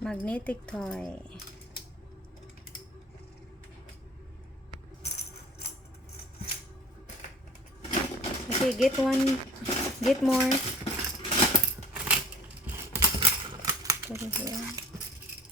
magnetic toy. Okay, get one. Get more. Put it here.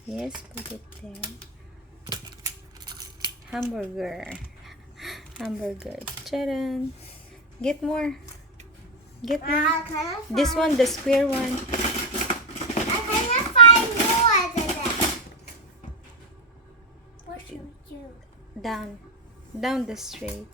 Yes, put it there. Hamburger. Hamburger. Charan. Get more. Get more. This one, the square one. I cannot find more than that. What should we do? Down. Down the straight.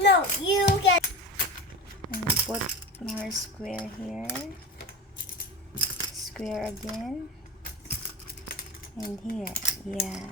No, you get. And put more square here. Square again. And here. Yeah.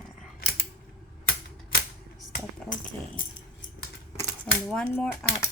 Stop. Okay. And one more up.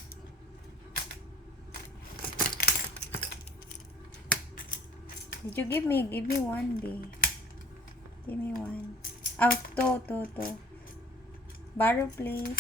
Did you give me one, B? Give me one. Oh, to. Borrow, please.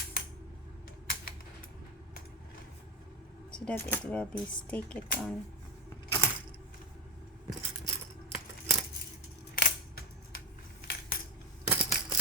So that it will be stick it on.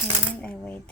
And I wait.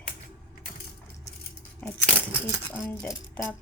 I put it on the top.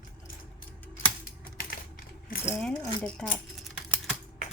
Again on the top.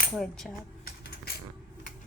Good job.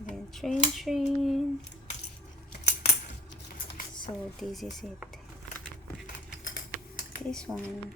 Then train. So this is it. This one.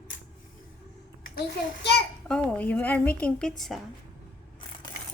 You can get. Oh, you are making pizza.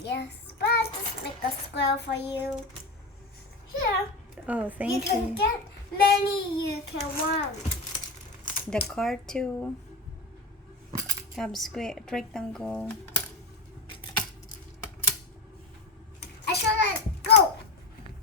Yes, but I'll just make a square for you. Here. Oh, thank you. You can get many you can want. The car too. Have square, rectangle.